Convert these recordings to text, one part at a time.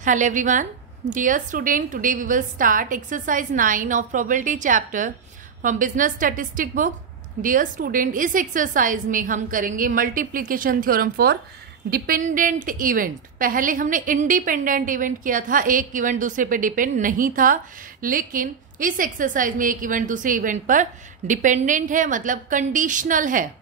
Hello everyone. Dear student, today we will start exercise 9 of probability chapter from business statistic book. Dear student, इस exercise में हम करेंगे multiplication theorem for dependent event. पहले हमने independent event किया था, एक event दूसरे पे depend नहीं था, लेकिन इस एक्सरसाइज में एक इवेंट दूसरे इवेंट पर डिपेंडेंट है, मतलब कंडीशनल है,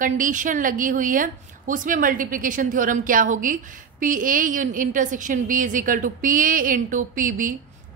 कंडीशन लगी हुई है. उसमें मल्टीप्लिकेशन थ्योरम क्या होगी, P A intersection B is equal to P A into P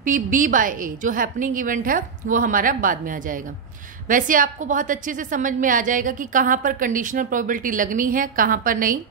B by A. जो हैपनिंग इवेंट है वो हमारा बाद में आ जाएगा. वैसे आपको बहुत अच्छे से समझ में आ जाएगा कि कहाँ पर कंडीशनल प्रोबेबिलिटी लगनी है, कहाँ पर नहीं.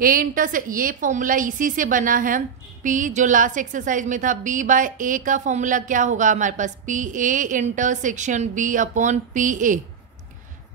ये फॉर्मूला इसी से बना है. पी जो लास्ट एक्सरसाइज में था, बी बाय ए का फॉर्मूला क्या होगा हमारे पास, P A intersection B upon P A.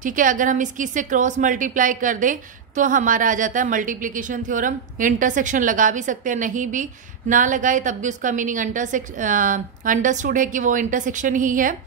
ठीक है, अगर हम इसकी से क्रॉस मल्टीप्लाई कर दें तो हमारा आ जाता है मल्टीप्लिकेशन थ्योरम. इंटरसेक्शन लगा भी सकते हैं, नहीं भी ना लगाए तब भी उसका मीनिंग अंडरस्टूड है कि वो इंटरसेक्शन ही है.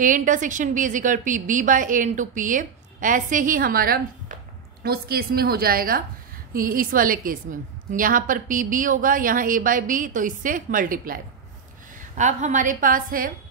A intersection B is equal P B by A into P A. ऐसे ही हमारा उस केस में हो जाएगा, इस वाले केस में यहाँ पर पी बी होगा, यहाँ ए बाय बी, तो इससे मल्टीप्लाई. अब हमारे पास है,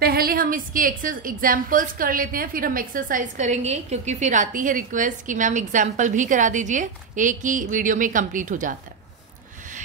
पहले हम इसकी एग्जाम्पल्स कर लेते हैं, फिर हम एक्सरसाइज करेंगे, क्योंकि फिर आती है रिक्वेस्ट कि मैम एग्जाम्पल भी करा दीजिए, एक ही वीडियो में कंप्लीट हो जाता है.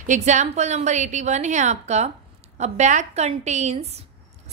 एग्जाम्पल नंबर 81 है आपका. अ bag contains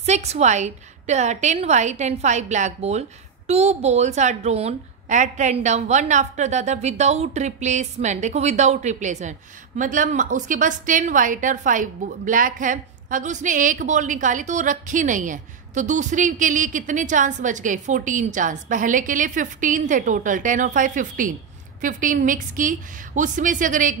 10 white and 5 black ball. 2 balls are drawn at random one after the other without replacement. देखो विदाउट रिप्लेसमेंट मतलब उसके पास 10 वाइट और 5 ब्लैक है. अगर उसने एक बॉल निकाली तो वो रखी नहीं है, तो दूसरी के लिए कितने चांस बच गए, 14 चांस. पहले के लिए 15 थे टोटल, 10 और 5 15 मिक्स की. उसमें से अगर एक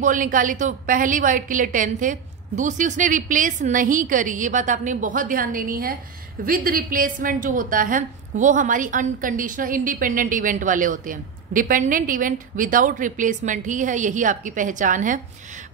बॉल निकाली तो पहली वाइट के लिए 10 थे, दूसरी उसने रिप्लेस नहीं करी. ये बात आपने बहुत ध्यान देनी है. विद रिप्लेसमेंट जो होता है वो हमारी अनकंडीशनल इंडिपेंडेंट इवेंट वाले होते हैं. डिपेंडेंट इवेंट विदाउट रिप्लेसमेंट ही है, यही आपकी पहचान है.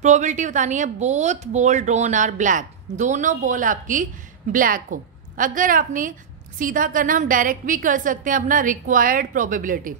प्रोबेबिलिटी बतानी है, both ball drawn are black, दोनों बॉल आपकी ब्लैक हो. अगर आपने सीधा करना, हम डायरेक्ट भी कर सकते हैं अपना रिक्वायर्ड प्रोबेबिलिटी.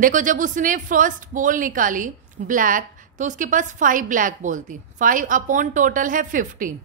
देखो जब उसने फर्स्ट बॉल निकाली ब्लैक तो उसके पास 5 ब्लैक बॉल थी, 5 अपॉन टोटल है 15.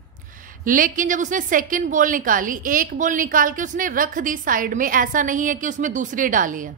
लेकिन जब उसने सेकंड बॉल निकाली, एक बॉल निकाल के उसने रख दी साइड में. ऐसा नहीं है कि उसमें दूसरी डाली है,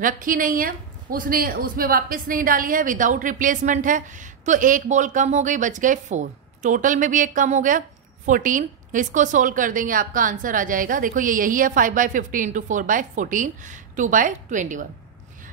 रखी नहीं है उसने, उसमें वापस नहीं डाली है, विदाउट रिप्लेसमेंट है. तो एक बॉल कम हो गई, बच गए 4. टोटल में भी एक कम हो गया 14. इसको सोल्व कर देंगे, आपका आंसर आ जाएगा. देखो ये यही है, 5/50 into 4/14, 2/21.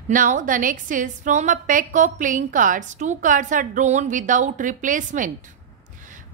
Now the next is, from a pack of playing cards 2 cards are drawn without replacement.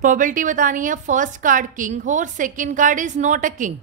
Probability बतानी है, फर्स्ट कार्ड किंग हो और second card is not a king.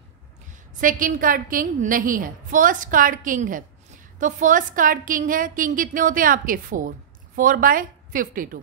Second card king नहीं है, फर्स्ट कार्ड किंग है. तो first card king है, king कितने होते हैं आपके 4/52.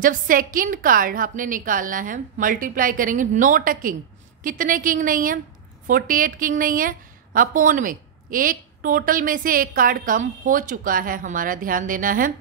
जब सेकंड कार्ड आपने निकालना है, मल्टीप्लाई करेंगे, नॉट अ किंग, कितने किंग नहीं है, 48 किंग नहीं है. अपॉन में एक, टोटल में से एक कार्ड कम हो चुका है, हमारा ध्यान देना है.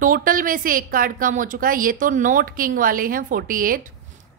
टोटल में से एक कार्ड कम हो चुका है, ये तो नॉट किंग वाले हैं 48.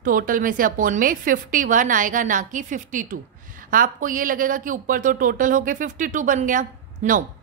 टोटल में से अपॉन में 51 आएगा, ना कि 52. आपको ये लगेगा कि ऊपर तो टोटल होके 52 बन गया. नो,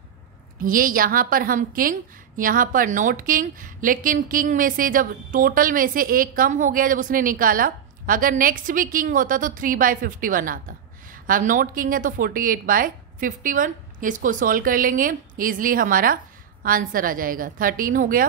ये यहाँ पर हम किंग, यहाँ पर नॉट किंग. लेकिन किंग में से जब टोटल में से एक कम हो गया जब उसने निकाला, अगर नेक्स्ट भी किंग होता तो 3/51 आता. अब नॉट किंग है तो 48/51. इसको सॉल्व कर लेंगे, इजली हमारा आंसर आ जाएगा. 13 हो गया,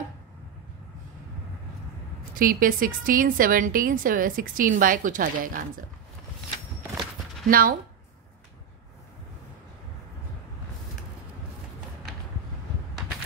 3 पे 16, 17, 16 बाय कुछ आ जाएगा आंसर. नाउ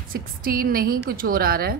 सिक्सटीन नहीं, कुछ और आ रहा है,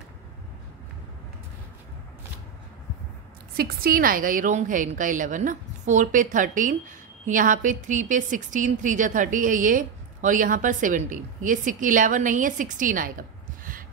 16 आएगा, ये रोंग है इनका. 11 ना, 4 पे 13, यहाँ पे 3 पे 16, 3 जा 30 है ये, और यहाँ पर 17. ये 11 नहीं है, 16 आएगा.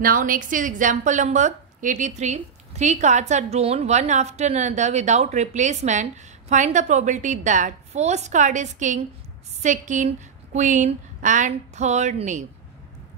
Now next is example number 83. 3 cards are drawn one after another without replacement. Find the probability that first card is king, second queen and third knave.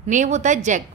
Knave होता है जैक.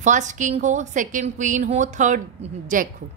फर्स्ट किंग हो, सेकंड क्वीन हो, third jack हो.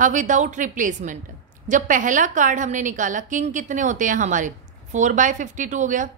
अब without replacement, जब पहला card हमने निकाला, किंग कितने होते हैं हमारे, 4/52 हो गया.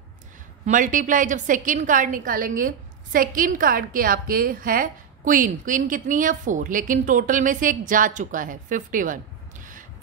मल्टीप्लाई जब सेकंड कार्ड निकालेंगे, सेकंड कार्ड के आपके है क्वीन कितनी है 4, लेकिन टोटल में से एक जा चुका है 51।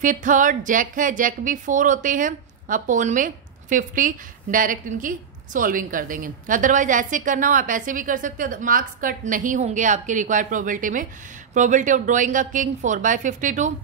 फिर थर्ड जैक है, जैक भी 4 होते हैं, अपोन में 50, डायरेक्ट इनकी सॉल्विंग कर देंगे। अदरवाइज ऐसे करना हो आप ऐसे भी कर सकते हो, मार्क्स कट नहीं होंगे आपके रिक्वायर्ड प्रोबेबिलिटी में। Probability of drawing a king 4/52,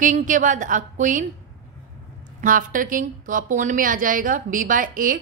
king के बाद अ क्वीन, आफ्टर किंग तो अपोन में आ जाएगा B/A।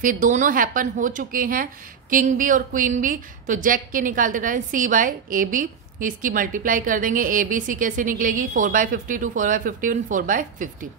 फिर दोनों हैपन हो चुके हैं, किंग भी और क्वीन भी, तो जैक के निकाल देना है C/AB, इसकी मल्टीप्लाई कर देंगे। ABC कैसे निकलेगी 4/52, 4/51, 4/50।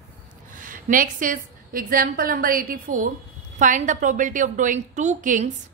Next is example number 84, find the probability of drawing 2 kings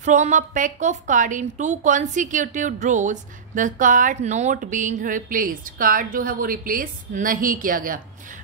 from a pack of card in 2 consecutive draws, the card not being replaced. Card जो है वो रिप्लेस नहीं किया गया।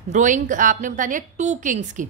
ड्रॉइंग आपने बतानी है 2 किंग्स की,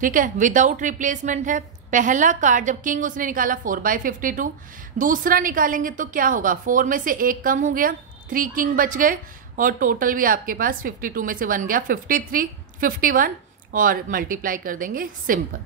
ठीक है, विदाउट रिप्लेसमेंट है। पहला कार्ड जब किंग उसने निकाला 4/52, दूसरा निकालेंगे तो क्या होगा, 4 में से 1 कम हो गया, 3 किंग बच गए और टोटल भी आपके पास 52 में से 1 गया 51 और मल्टीप्लाई कर देंगे, सिंपल।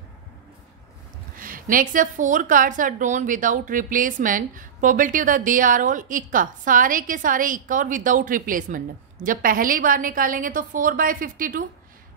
नेक्स्ट है 4 cards are drawn without replacement, probability of the they are all इक्का, सारे के सारे इक्का और विदाउट रिप्लेसमेंट है। जब पहली बार निकालेंगे तो 4/52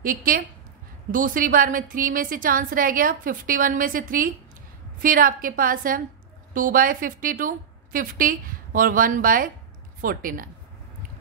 इक्के, दूसरी बार में 3 में से चांस रह गया, 51 में से 3, फिर आपके पास है 2/52 50 और 1/49,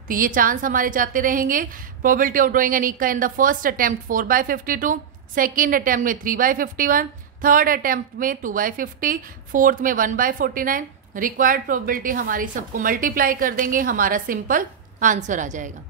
तो ये चांस हमारे जाते रहेंगे। प्रोबेबिलिटी ऑफ ड्रॉइंग एन इक्का in the first attempt 4/52, second attempt में 3/51, थर्ड अटेम्प्ट में 2/50, फोर्थ में 1/49। रिक्वायर्ड प्रोबेबिलिटी हमारी सबको मल्टीप्लाई कर देंगे, हमारा सिंपल आंसर आ जाएगा।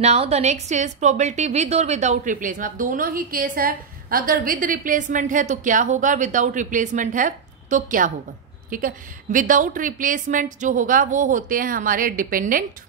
Now the next is probability with और विदाउट रिप्लेसमेंट। अब दोनों ही केस है, अगर विद रिप्लेसमेंट है तो क्या होगा, विदाउट रिप्लेसमेंट है तो क्या होगा, ठीक है। विदाउट रिप्लेसमेंट जो होगा वो होते हैं हमारे डिपेंडेंट,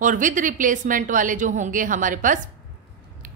और विद रिप्लेसमेंट वाले जो होंगे हमारे पास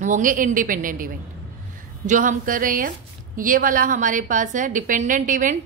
होंगे इंडिपेंडेंट इवेंट। जो हम कर रहे हैं ये वाला हमारे पास है डिपेंडेंट इवेंट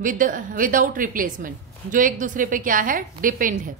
विदाउट रिप्लेसमेंट, जो एक दूसरे पे क्या है, डिपेंड है।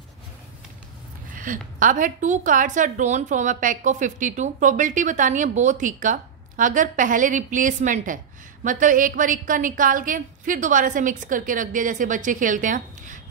अब है 2 cards are drawn from a pack of 52, probability बतानी है बोथ इक्का। अगर पहले रिप्लेसमेंट है, मतलब एक बार इक्का निकाल के फिर दोबारा से मिक्स करके रख दिया, जैसे बच्चे खेलते हैं,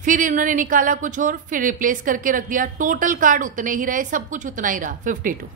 फिर इन्होंने निकाला कुछ और फिर रिप्लेस करके रख दिया, टोटल कार्ड उतने ही रहे, सब कुछ उतना ही रहा 52।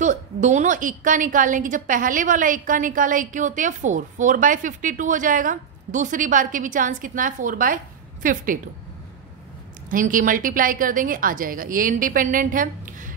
तो दोनों इक्का निकालने की, जब पहले वाला इक्का निकाला, इक्के होते हैं 4/52 हो जाएगा, दूसरी बार के भी चांस कितना है 4/52, इनकी मल्टीप्लाई कर देंगे, आ जाएगा। ये इंडिपेंडेंट है,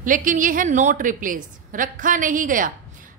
लेकिन ये है नॉट रिप्लेस, रखा नहीं गया,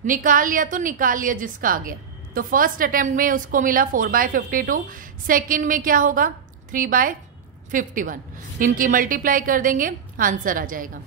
निकाल लिया तो निकाल लिया जिसका आ गया। तो फर्स्ट अटेम्प्ट में उसको मिला 4/52, सेकंड में क्या होगा 3/51, इनकी मल्टीप्लाई कर देंगे, आंसर आ जाएगा।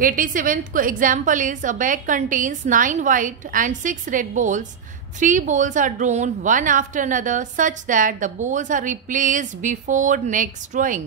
87th को example is a bag contains 9 white and 6 red balls. 3 balls are drawn one after another such that the balls are replaced before next drawing.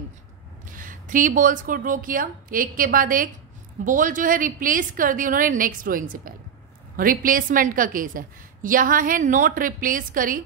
3 balls को ड्रॉ किया, एक के बाद एक बॉल जो है रिप्लेस कर दी उन्होंने नेक्स्ट ड्रॉइंग से पहले, रिप्लेसमेंट का केस है। यहाँ है नॉट रिप्लेस करी,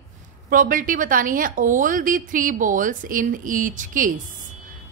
प्रोबेबिलिटी बतानी है all the 3 balls in each case.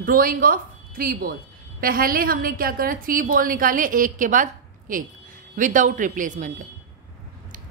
Drawing of 3 balls, पहले हमने क्या करा, 3 बॉल निकाले एक के बाद एक विदाउट रिप्लेसमेंट।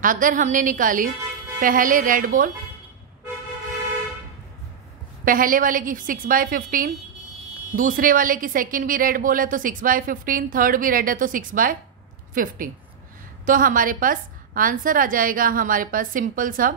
अगर हमने निकाली पहले रेड बॉल, पहले वाले की 6/15, दूसरे वाले की सेकंड भी रेड बॉल है तो 6/15, थर्ड भी रेड है तो 6/15, तो हमारे पास आंसर आ जाएगा। हमारे पास सिंपल सा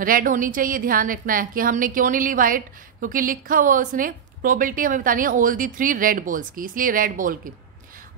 रेड होनी चाहिए, ध्यान रखना है कि हमने क्यों नहीं ली वाइट, क्योंकि लिखा हुआ उसने प्रोबेबिलिटी हमें बतानी है ऑल दी 3 रेड बॉल्स की, इसलिए रेड बॉल की।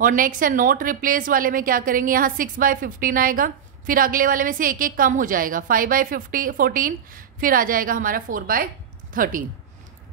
और नेक्स्ट है नॉट रिप्लेस वाले में क्या करेंगे, यहाँ 6/15 आएगा, फिर अगले वाले में से एक एक कम हो जाएगा, 5/14, फिर आ जाएगा हमारा 4/13।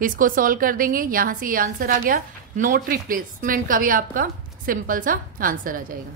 इसको सॉल्व कर देंगे, यहाँ से ये आंसर आ गया। नॉट रिप्लेसमेंट का भी आपका सिंपल सा आंसर आ जाएगा।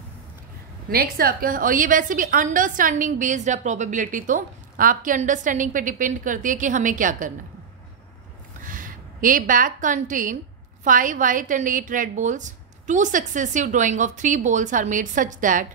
नेक्स्ट आपका, और ये वैसे भी अंडरस्टैंडिंग बेस्ड है प्रोबेबिलिटी, तो आपकी अंडरस्टैंडिंग पे डिपेंड करती है कि हमें क्या करना है। A bag contain 5 white and 8 red balls. 2 successive drawing of 3 balls are made such that,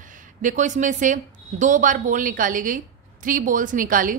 देखो इसमें से 2 बार बॉल निकाली गई, 3 बॉल्स निकाली,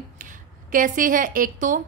कैसे है, एक तो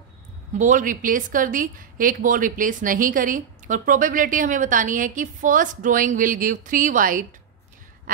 बॉल रिप्लेस कर दी, एक बॉल रिप्लेस नहीं करी, और प्रोबेबिलिटी हमें बतानी है कि first drawing will give 3 white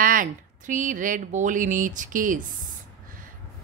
and 3 red ball in each case.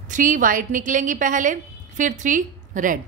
3 white निकलेंगी पहले, फिर 3 red।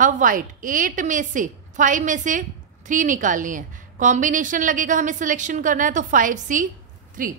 अब white 8 में से 5 में से 3 निकालनी है, कॉम्बिनेशन लगेगा, हमें सिलेक्शन करना है, तो 5C3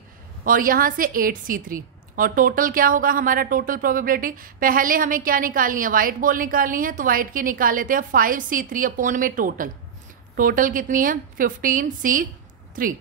और यहाँ से 8C3 और टोटल क्या होगा हमारा टोटल प्रोबेबिलिटी। पहले हमें क्या निकालनी है, वाइट बॉल निकालनी है, तो वाइट की निकाल लेते हैं 5C3 अपॉन में टोटल कितनी है 15C3,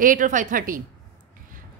8 और 5 13,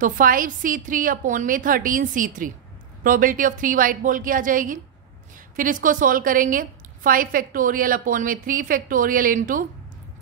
तो 5C3 अपॉन में 13C3 probability of 3 white ball की आ जाएगी। फिर इसको सॉल्व करेंगे 5 फैक्टोरियल अपॉन में 3 फैक्टोरियल इंटू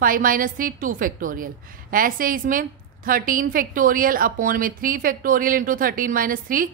5 माइनस 3 2 फैक्टोरियल, ऐसे इसमें 13 फैक्टोरियल अपॉन में 3 फैक्टोरियल इंटू 13 माइनस 3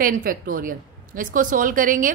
10 फैक्टोरियल। इसको सॉल्व करेंगे,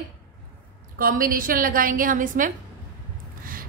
कॉम्बिनेशन लगाएंगे हम इसमें।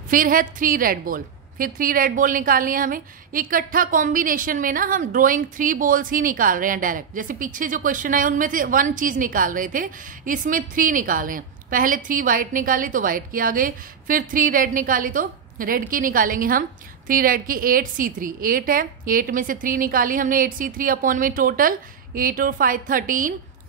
फिर है 3 रेड बॉल, फिर 3 रेड बॉल निकालनी है हमें। इकट्ठा कॉम्बिनेशन में ना हम ड्रॉइंग 3 बॉल्स ही निकाल रहे हैं डायरेक्ट, जैसे पीछे जो क्वेश्चन आए उनमें से 1 चीज निकाल रहे थे, इसमें 3 निकाल रहे हैं। पहले 3 वाइट निकाली तो वाइट की आ गई, फिर 3 रेड निकाली तो रेड की निकालेंगे हम, 3 रेड की 8C3, 8 है, 8 में से 3 निकाली हमने 8C3 अपॉन में टोटल 8 और 5 13,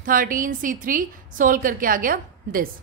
13C3 सोल्व करके आ गया दिस।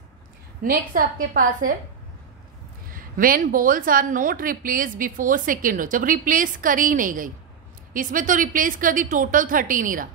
नेक्स्ट आपके पास है when balls are not replace before second row, जब रिप्लेस करी ही नहीं गई, इसमें तो रिप्लेस कर दी टोटल 13 ही रहा,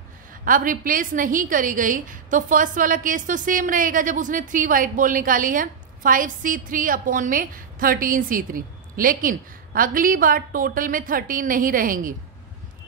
अब रिप्लेस नहीं करी गई तो फर्स्ट वाला केस तो सेम रहेगा जब उसने 3 वाइट बॉल निकाली है 5C3 अपॉन में 13C3, लेकिन अगली बार टोटल में 13 नहीं रहेंगी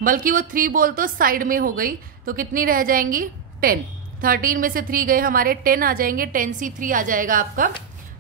बल्कि वो 3 बॉल तो साइड में हो गई, तो कितनी रह जाएंगी 10, 13 में से 3 गए हमारे 10 आ जाएंगे, 10C3 आ जाएगा आपका।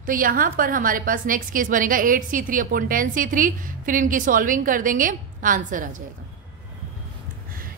तो यहाँ पर हमारे पास नेक्स्ट केस बनेगा 8C3 अपॉन 10C3, फिर इनकी सॉल्विंग कर देंगे, आंसर आ जाएगा।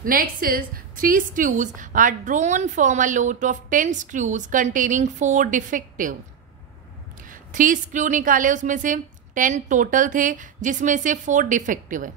Next is 3 screws are drawn from a lot of 10 screws containing 4 defective। 3 screw निकाले, उसमें से 10 टोटल थे जिसमें से 4 डिफेक्टिव है,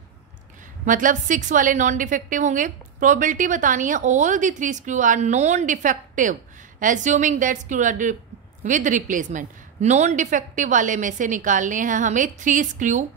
मतलब 6 वाले नॉन डिफेक्टिव होंगे। प्रोबेबिलिटी बतानी है all the 3 screw are non defective assuming that screw are with replacement. Non defective वाले में से निकालने हैं हमें 3 स्क्रू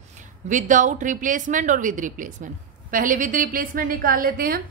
विदाउट रिप्लेसमेंट और विद रिप्लेसमेंट। पहले विद रिप्लेसमेंट निकाल लेते हैं,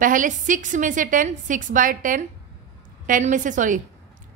पहले 6 में से 10, 6/10 में से सॉरी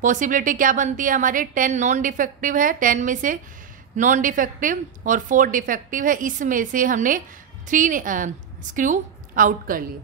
पॉसिबिलिटी क्या बनती है हमारे 10 नॉन डिफेक्टिव है, 10 में से नॉन डिफेक्टिव और 4 डिफेक्टिव है, इसमें से हमने 3 स्क्रू आउट कर लिए।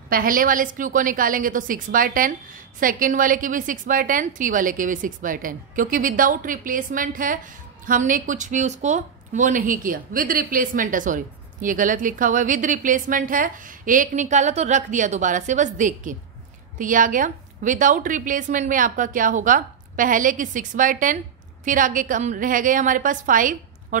पहले वाले स्क्रू को निकालेंगे तो 6/10, सेकेंड वाले की भी 6/10, 3 वाले के भी 6/10, क्योंकि विदाउट रिप्लेसमेंट है, हमने कुछ भी उसको वो नहीं किया, विद रिप्लेसमेंट है, सॉरी ये गलत लिखा हुआ है, विद रिप्लेसमेंट है, एक निकाला तो रख दिया दोबारा से बस देख के, तो ये आ गया। विदाउट रिप्लेसमेंट में आपका क्या होगा, पहले की 6/10, फिर आगे कम रह गए हमारे पास 5 और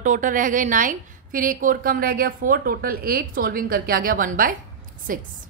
टोटल रह गए 9, फिर एक और कम रह गया 4, टोटल 8, सॉल्विंग करके आ गया 1/6।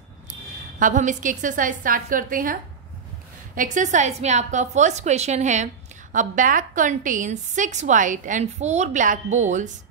अब हम इसकी एक्सरसाइज स्टार्ट करते हैं। एक्सरसाइज में आपका फर्स्ट क्वेश्चन है, अ bag contains 6 white and 4 black balls,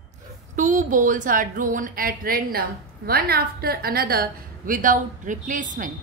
2 balls are drawn at random one after another without replacement।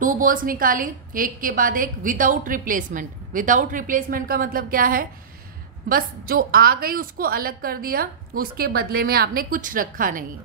2 balls निकाली एक के बाद एक विदाउट रिप्लेसमेंट। विदाउट रिप्लेसमेंट का मतलब क्या है, बस जो आ गई उसको अलग कर दिया, उसके बदले में आपने कुछ रखा नहीं,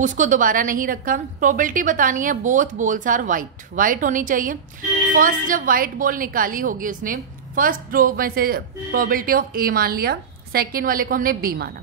उसको दोबारा नहीं रखा। प्रोबेबिलिटी बतानी है both balls are white, white होनी चाहिए। फर्स्ट जब वाइट बॉल निकाली होगी उसने, फर्स्ट रो में से प्रोबेबिलिटी ऑफ ए मान लिया, सेकेंड वाले को हमने बी माना।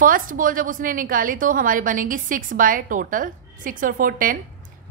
फर्स्ट बॉल जब उसने निकाली तो हमारी बनेगी 6 बाय टोटल 6 और 4 10।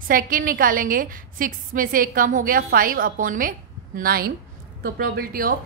सेकेंड निकालेंगे, 6 में से एक कम हो गया 5 अपॉन में 9, तो प्रोबेबिलिटी ऑफ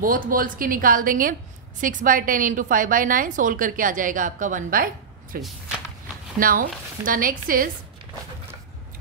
बोथ बॉल्स की निकाल देंगे 6/10 इंटू 5/9, सोल्व करके आ जाएगा आपका 1/3। नाउ द नेक्स्ट इज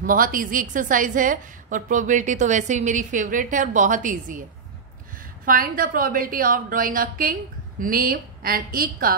बहुत इजी एक्सरसाइज है और प्रोबेबिलिटी तो वैसे भी मेरी फेवरेट है और बहुत इजी है। Find the probability of drawing a king, knave and ika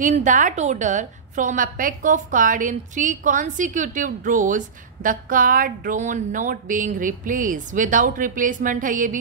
in that order from a pack of card in 3 consecutive draws, the card drawn not being replaced। without replacement है ये भी,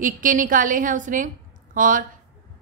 इक्के निकाले हैं उसने और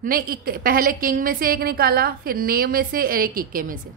नहीं पहले किंग में से एक निकाला, फिर नेव में से एक इक्के में से,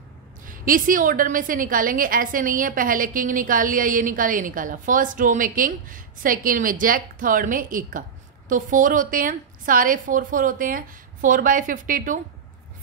इसी ऑर्डर में से निकालेंगे, ऐसे नहीं है पहले किंग निकाल लिया, ये निकाला ये निकाला। फर्स्ट रो में किंग, सेकेंड में जैक, थर्ड में इक्का, तो 4 होते हैं, सारे 4 होते हैं। 4/52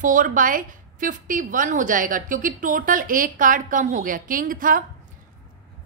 4/51 हो जाएगा, क्योंकि टोटल एक कार्ड कम हो गया, किंग था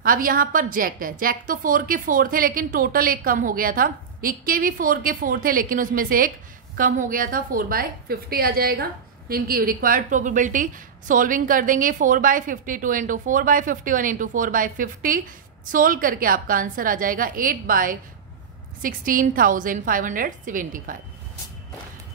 अब यहां पर जैक है, जैक तो 4 के 4 थे लेकिन टोटल एक कम हो गया था, इक्के भी 4 के 4 थे लेकिन उसमें से एक कम हो गया था 4/50 आ जाएगा। इनकी रिक्वायर्ड प्रोबेबिलिटी सॉल्विंग कर देंगे 4/52 इंटू 4/51 इंटू 4/50 सोल्व करके आपका आंसर आ जाएगा 8/16,575।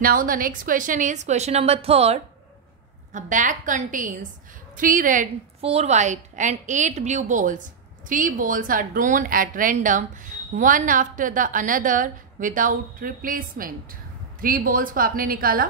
Now the next question is question number 3rd। A bag contains 3 red, 4 white and 8 blue balls. 3 balls are drawn at random, one after the another without replacement. 3 balls को आपने निकाला,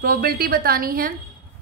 probability बतानी है।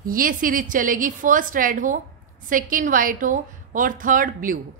ये सीरीज चलेगी, first red हो, second white हो और थर्ड ब्लू हो,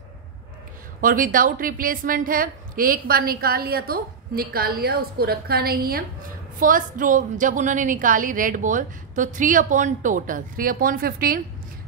और विदाउट रिप्लेसमेंट है। एक बार निकाल लिया तो निकाल लिया, उसको रखा नहीं है। फर्स्ट रो जब उन्होंने निकाली रेड बॉल तो 3 अपॉन टोटल 3/15।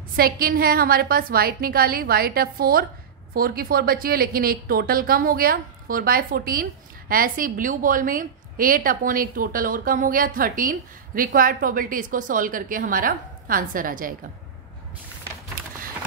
सेकंड है हमारे पास वाइट निकाली, वाइट है 4 की 4 बची है, लेकिन एक टोटल कम हो गया 4/14। ऐसे ही ब्लू बॉल में 8 अपॉन एक टोटल और कम हो गया 13। रिक्वायर्ड प्रोबेबिलिटी इसको सॉल्व करके हमारा आंसर आ जाएगा।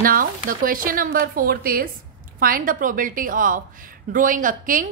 Now the question number 4th is find the probability of drawing a king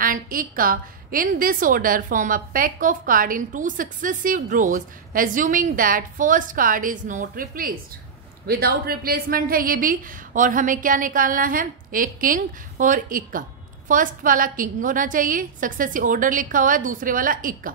and इक्का in this order from a pack of card in 2 successive draws assuming that first card is not replaced. Without replacement है ये भी, और हमें क्या निकालना है, एक किंग और इक्का। फर्स्ट वाला किंग होना चाहिए, सक्सेसिव ऑर्डर लिखा हुआ है, दूसरे वाला इक्का।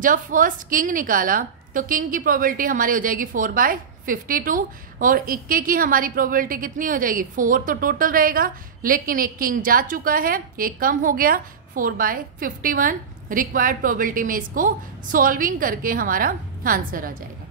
जब फर्स्ट किंग निकाला तो किंग की प्रोबेबिलिटी हमारी हो जाएगी 4/52 और इक्के की हमारी प्रोबेबिलिटी कितनी हो जाएगी 4 तो टोटल रहेगा, लेकिन एक किंग जा चुका है, एक कम हो गया 4/51। रिक्वायर्ड प्रोबेबिलिटी में इसको सॉल्विंग करके हमारा आंसर आ जाएगा।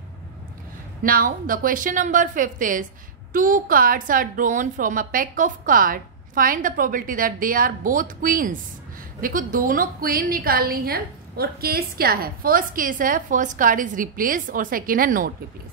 Now the question number 5th is 2 cards are drawn from a pack of card, find the probability that they are both queens. देखो दोनों क्वीन निकालनी है, और केस क्या है, फर्स्ट केस है फर्स्ट कार्ड इज रिप्लेस और सेकेंड है नॉट रिप्लेस।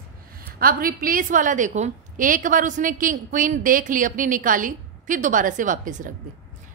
अब रिप्लेस वाला देखो, एक बार उसने किंग क्वीन देख ली अपनी निकाली, फिर दोबारा से वापस रख दी,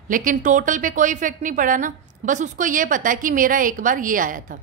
लेकिन टोटल पे कोई इफेक्ट नहीं पड़ा ना, बस उसको ये पता है कि मेरा एक बार ये आया था।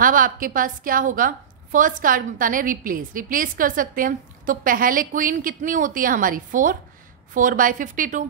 अब आपके पास क्या होगा, फर्स्ट कार्ड बताने रिप्लेस कर सकते हैं। तो पहले क्वीन कितनी होती है हमारी 4/52,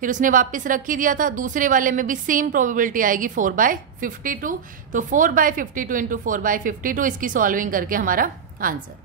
फिर उसने वापस रख ही दिया था। दूसरे वाले में भी सेम प्रोबेबिलिटी आएगी 4/52, तो 4/52 इंटू 4/52 इसकी सॉल्विंग करके हमारा आंसर।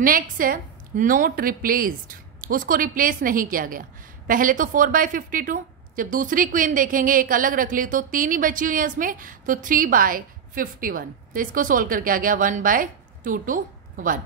नेक्स्ट है नॉट रिप्लेस्ड, उसको रिप्लेस नहीं किया गया। पहले तो 4/52, जब दूसरी क्वीन देखेंगे एक अलग रख ली तो 3 ही बची हुई है उसमें, तो 3/51, तो इसको सोल्व करके आ गया 1/2 to 1।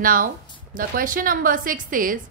Now the question number 6 is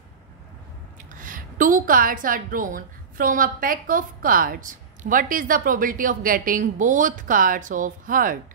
2 cards are drawn from a pack of cards, what is the probability of getting both cards of heart।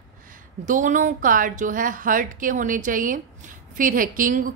दोनों कार्ड जो है हर्ट के होने चाहिए। फिर है किंग,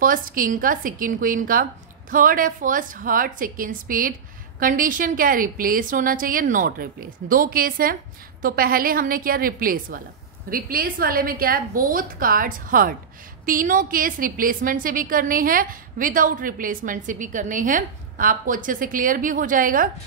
फर्स्ट किंग का, सेकेंड क्वीन का, थर्ड है first heart second spade. Condition क्या है, रिप्लेस होना चाहिए, नॉट रिप्लेस। 2 केस है, तो पहले हमने किया रिप्लेस वाला। रिप्लेस वाले में क्या है, बोथ कार्ड्स हर्ट। तीनों केस रिप्लेसमेंट से भी करने हैं, विदाउट रिप्लेसमेंट से भी करने हैं, आपको अच्छे से क्लियर भी हो जाएगा।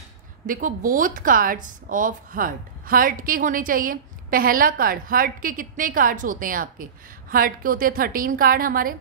देखो बोथ कार्ड्स ऑफ हर्ट के होने चाहिए। पहला कार्ड, हर्ट के कितने कार्ड्स होते हैं आपके, हर्ट के होते हैं 13 कार्ड हमारे,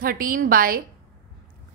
13 बाय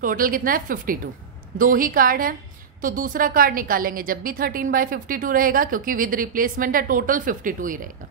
टोटल कितना है 52, 2 ही कार्ड है, तो दूसरा कार्ड निकालेंगे जब भी 13/52 रहेगा, क्योंकि विद रिप्लेसमेंट है टोटल 52 ही रहेगा।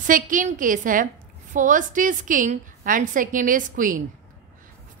सेकेंड केस है first is king and second is queen.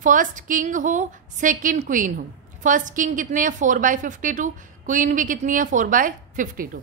First king हो सेकेंड क्वीन हो, फर्स्ट किंग कितने हैं 4/52, क्वीन भी कितनी है 4/52।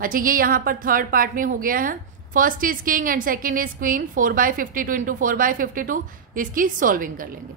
अच्छा ये यहाँ पर थर्ड पार्ट में हो गया है, first is king and second is queen, 4/52 into 4/52 इसकी सॉल्विंग कर लेंगे।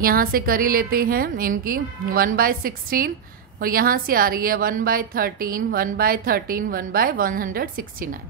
यहाँ से कर ही लेते हैं इनकी 1/16, और यहाँ से आ रही है 1/13, 1/13, 1/169।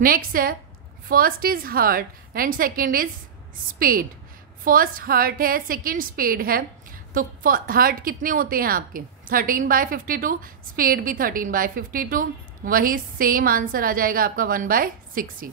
नेक्स्ट है first is heart and second is spade. First heart है सेकेंड स्पेड है, तो हार्ट कितने होते हैं आपके 13/52, स्पेड भी 13/52, वही सेम आंसर आ जाएगा आपका 1/60।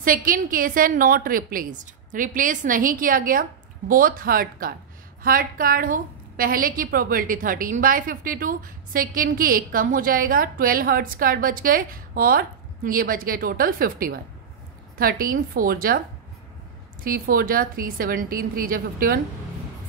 सेकेंड केस है नॉट रिप्लेस्ड, रिप्लेस नहीं किया गया, बोथ हार्ट कार्ड हो, पहले की प्रोबेबिलिटी 13/52, सेकेंड की एक कम हो जाएगा, 12 हर्ट्स कार्ड बच गए, और ये बच गए टोटल 51। 13 4 जा 3 4 जा 3 17 3 जा 51,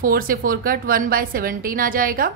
4 से 4 कट 1/17 आ जाएगा।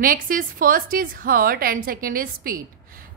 Next is first is heart and second is spade.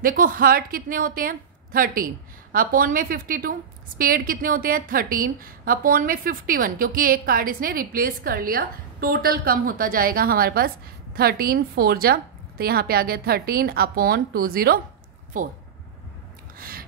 देखो हर्ट कितने होते हैं 13 अपॉन में 52, स्पेड कितने होते हैं 13 अपॉन में 51, क्योंकि एक कार्ड इसने रिप्लेस कर लिया, टोटल कम होता जाएगा हमारे पास 13 4 जा, तो यहाँ पे आ गया 13 upon 204।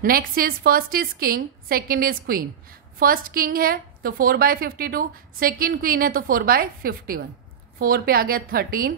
Next is first is king, second is queen. First king है तो 4/52, सेकेंड क्वीन है तो 4/51। 4 पे आ गया 13,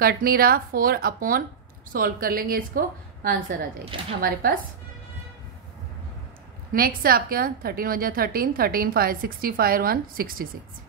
कट नहीं रहा, 4 अपॉन सॉल्व कर लेंगे इसको, आंसर आ जाएगा हमारे पास। नेक्स्ट है आपका 13 वजह 13, 13 5 65 1 66।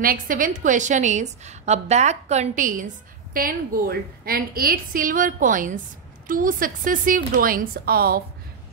Next 7th question is a bag contains 10 gold and 8 silver coins. 2 successive drawings of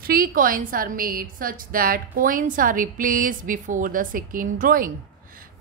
3 coins are made such that coins are replaced before the second drawing.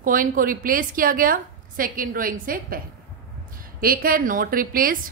coin को replace किया गया second drawing से पहले। एक है not replaced,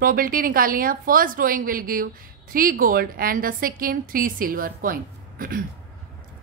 probability निकालनी है। first drawing will give 3 gold and the second 3 silver coin.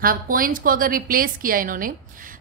अब coins को अगर replace किया इन्होंने,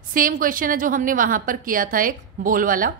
सेम क्वेश्चन है जो हमने वहां पर किया था एक बोल वाला,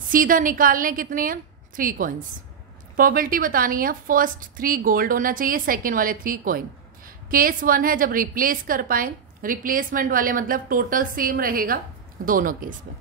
सीधा निकालने कितने हैं 3 कॉइन्स। प्रोबेबिलिटी बतानी है फर्स्ट 3 गोल्ड होना चाहिए, सेकेंड वाले 3 कॉइन। केस 1 है जब रिप्लेस कर पाए, रिप्लेसमेंट वाले मतलब टोटल सेम रहेगा दोनों केस में।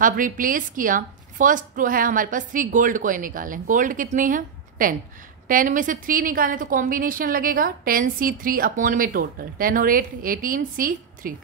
अब रिप्लेस किया, फर्स्ट है हमारे पास 3 गोल्ड कॉइन निकाले, गोल्ड कितने हैं 10 में से 3 निकालें तो कॉम्बिनेशन लगेगा 10C3 अपॉन में टोटल 10 और 8 18C3।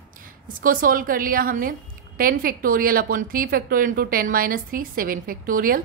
इसको सोल्व कर लिया हमने, 10 factorial upon 3 factorial into 10 minus 3 7 factorial,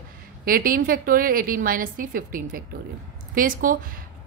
18 factorial 18 minus 3 15 factorial. फिर इसको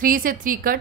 3 से 3 कट,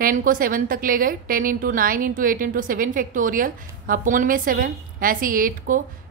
10 को 7 तक ले गए, 10 into 9 into 8 into 7 factorial upon में 7, ऐसे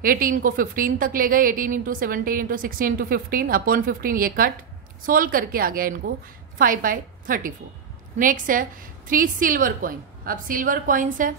18 को 15 तक ले गए, 18 इंटू 17 इंटू 16 इंटू 15 अपॉन 15, ये कट सोल्व करके आ गया इनको 5/34। नेक्स्ट है 3 सिल्वर कॉइन। अब सिल्वर कॉइन्स है,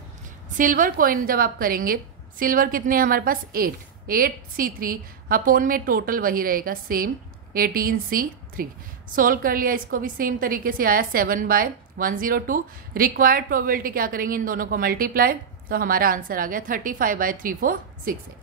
सिल्वर कॉइन जब आप करेंगे, सिल्वर कितने हैं हमारे पास 8C3 अपॉन में टोटल वही रहेगा सेम 18C3। सोल्व कर लिया, इसको भी सेम तरीके से आया 7/102। रिक्वायर्ड प्रोबेबिलिटी क्या करेंगे इन दोनों को मल्टीप्लाई, तो हमारा आंसर आ गया 35/346 है।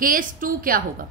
केस 2 क्या होगा,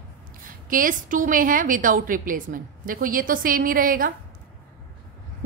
केस 2 में है विदाउट रिप्लेसमेंट। देखो ये तो सेम ही रहेगा,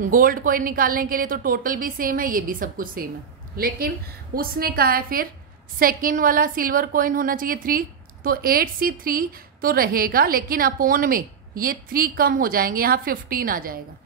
गोल्ड कॉइन निकालने के लिए तो टोटल भी सेम है, ये भी सब कुछ सेम है, लेकिन उसने कहा है फिर सेकेंड वाला सिल्वर कॉइन होना चाहिए 3, तो 8C3 तो रहेगा, लेकिन अपॉन में ये 3 कम हो जाएंगे, यहाँ 15 आ जाएगा,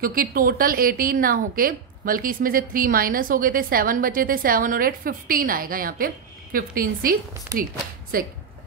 क्योंकि टोटल 18 ना होके बल्कि इसमें से 3 माइनस हो गए थे, 7 बचे थे, 7 और 8 15 आएगा यहाँ पे 15C3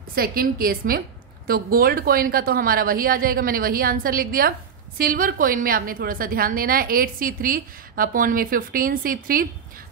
सेकेंड केस में। तो गोल्ड कॉइन का तो हमारा वही आ जाएगा, मैंने वही आंसर लिख दिया। सिल्वर कॉइन में आपने थोड़ा सा ध्यान देना है, 8C3 अपॉन में 15C3,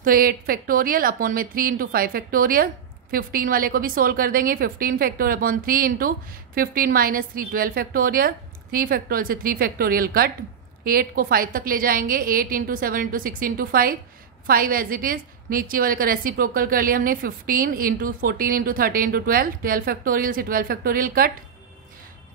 तो 8 फैक्टोरियल अपॉन में 3 इंटू 5 फैक्टोरियल। 15 वाले को भी सोल्व कर देंगे, 15 factorial upon 3 into 15 minus 3 12 factorial, 3 factorial से 3 फैक्टोरियल कट, 8 को 5 तक ले जाएंगे, 8 into 7 into 6 into 5 as it is. नीचे वाले का रेसिप्रोकल कर लिया हमने, 15 इंटू 14 इंटू 30 इंटू 12 फैक्टोरियल से 12 फैक्टोरियल कट,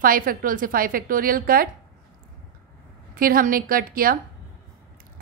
5 फैक्टोरियल से 5 फैक्टोरियल कट। फिर हमने कट किया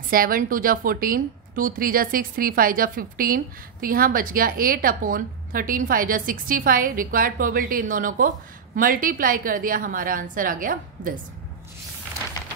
7 2 जा 14, 2 3 जा 6, 3 5 जा 15, तो यहाँ बच गया 8 अपॉन 13 5 जा 65। रिक्वायर्ड प्रोबेबिलिटी इन दोनों को मल्टीप्लाई कर दिया, हमारा आंसर आ गया 10।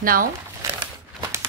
Now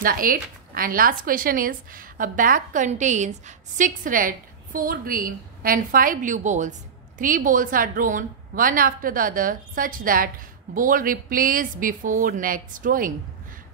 the 8th and last question is a bag contains 6 red, 4 green and 5 blue balls. 3 balls are drawn one after the other such that ball replaced before next drawing.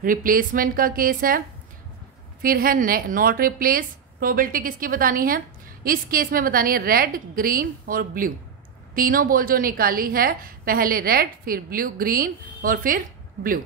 Replacement का case है, फिर है not replace. Probability किसकी बतानी है, इस case में बतानी है रेड, ग्रीन और ब्लू। तीनों बॉल जो निकाली है, पहले रेड, फिर ब्लू, ग्रीन और फिर ब्लू।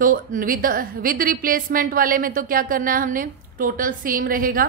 तो विद रिप्लेसमेंट वाले में तो क्या करना है हमने, टोटल सेम रहेगा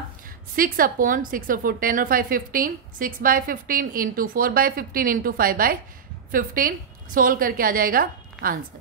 6 अपॉन 6 और 4 10 और 5 15, 6/15 इंटू 4/15 इंटू 5/15। सोल्व करके आ जाएगा आंसर।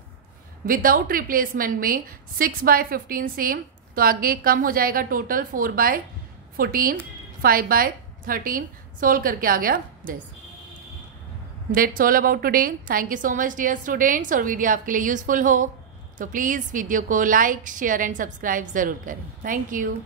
विदाउट रिप्लेसमेंट में 6/15 सेम, तो आगे कम हो जाएगा टोटल 4/14 5/13। सोल्व करके आ गया this. That's all about today. Thank you so much dear students. और वीडियो आपके लिए यूजफुल हो तो प्लीज़ वीडियो को लाइक, शेयर एंड सब्सक्राइब ज़रूर करें। Thank you.